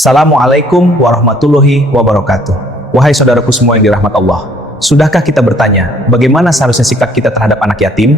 Assalamualaikum warahmatullahi wabarakatuh. Wahai saudaraku semua yang dirahmat Allah, sudahkah kita bertanya, bagaimana seharusnya sikap kita terhadap anak yatim?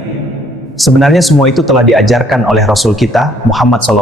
Sebenarnya semua itu telah diajarkan oleh Rasul kita, Muhammad SAW.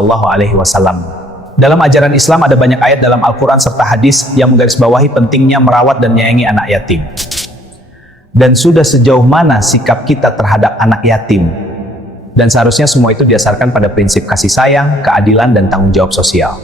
Dalam ajaran Islam ada banyak ayat dalam Al-Quran serta hadis yang menggarisbawahi pentingnya merawat dan menyayangi anak yatim. Dan sudah sejauh mana sikap kita terhadap anak yatim? Dan seharusnya semua itu didasarkan pada prinsip kasih sayang, keadilan, dan tanggung jawab sosial.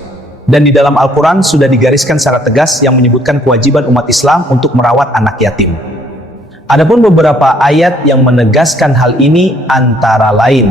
Dan di dalam Al-Quran sudah digariskan secara tegas yang menyebutkan kewajiban umat Islam untuk merawat anak yatim. Adapun beberapa ayat yang menegaskan hal ini antara lain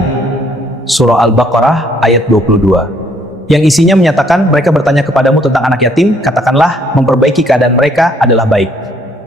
Surah Al-Baqarah ayat 22 yang isinya menyatakan, mereka bertanya kepadamu tentang anak yatim, katakanlah memperbaiki keadaan mereka adalah baik.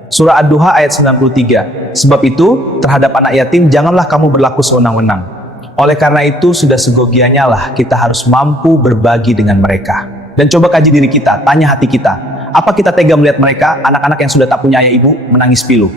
Surah Ad-Duha ayat 93, sebab itu terhadap anak yatim janganlah kamu berlaku sewenang-wenang. Oleh karena itu sudah segogianya lah kita harus mampu berbagi dengan mereka. Dan coba kaji diri kita, tanya hati kita, apa kita tega melihat mereka, anak-anak yang sudah tak punya ayah ibu, menangis pilu?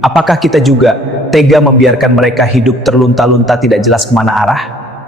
Apakah kita juga tega membiarkan mereka hidup terlunta-lunta tidak jelas kemana arah?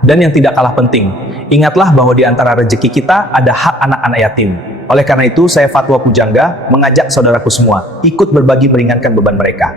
Dan yang tidak kalah penting, ingatlah bahwa di antara rezeki kita ada hak anak-anak yatim. Oleh karena itu, saya Fatwa Pujangga mengajak saudaraku semua ikut berbagi meringankan beban mereka.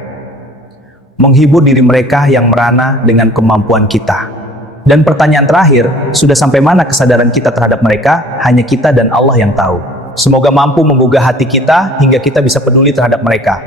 Menghibur diri mereka yang merana dengan kemampuan kita. Dan pertanyaan terakhir, sudah sampai mana kesadaran kita terhadap mereka? Hanya kita dan Allah yang tahu. Semoga mampu menggugah hati kita hingga kita bisa peduli terhadap mereka,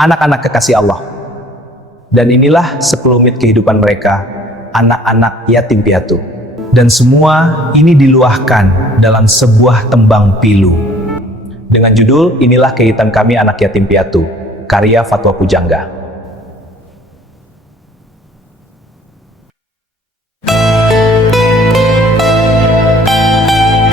anak-anak kekasih Allah. Dan inilah sekelumit kehidupan mereka, anak-anak yatim piatu. Dan semua ini diluahkan dalam sebuah tembang pilu dengan judul Inilah Kehidupan Kami Anak Yatim Piatu, karya Fatwa Pujangga.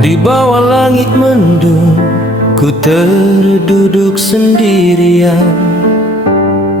Di bawah langit mendung, ku terduduk sendirian,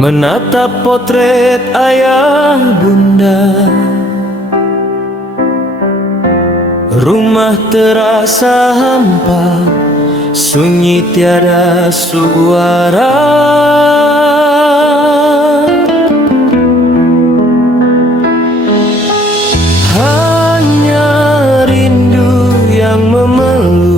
menatap potret ayah bunda. Rumah terasa hampa, sunyi tiada suara.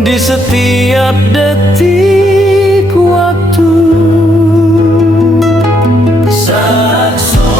Di setiap detik waktu, sakso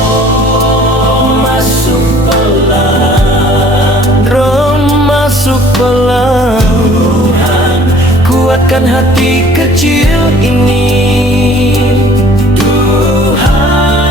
masuk pelan, drum masuk pelan. Tuhan, kuatkan hati kecil ini. Tuhan,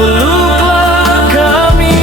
peluklah kami.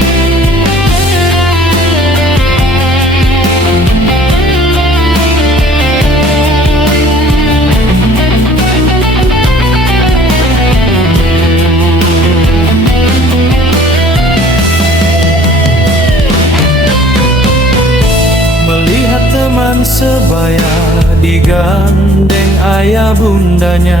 Sebaya digandeng ayah bundanya,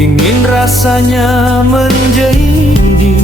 ingin rasanya menjadi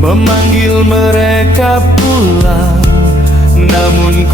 memanggil mereka pulang.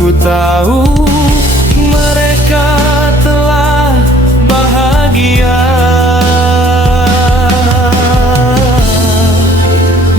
Ku tahu mereka telah bahagia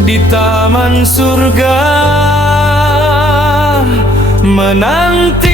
di taman surga menanti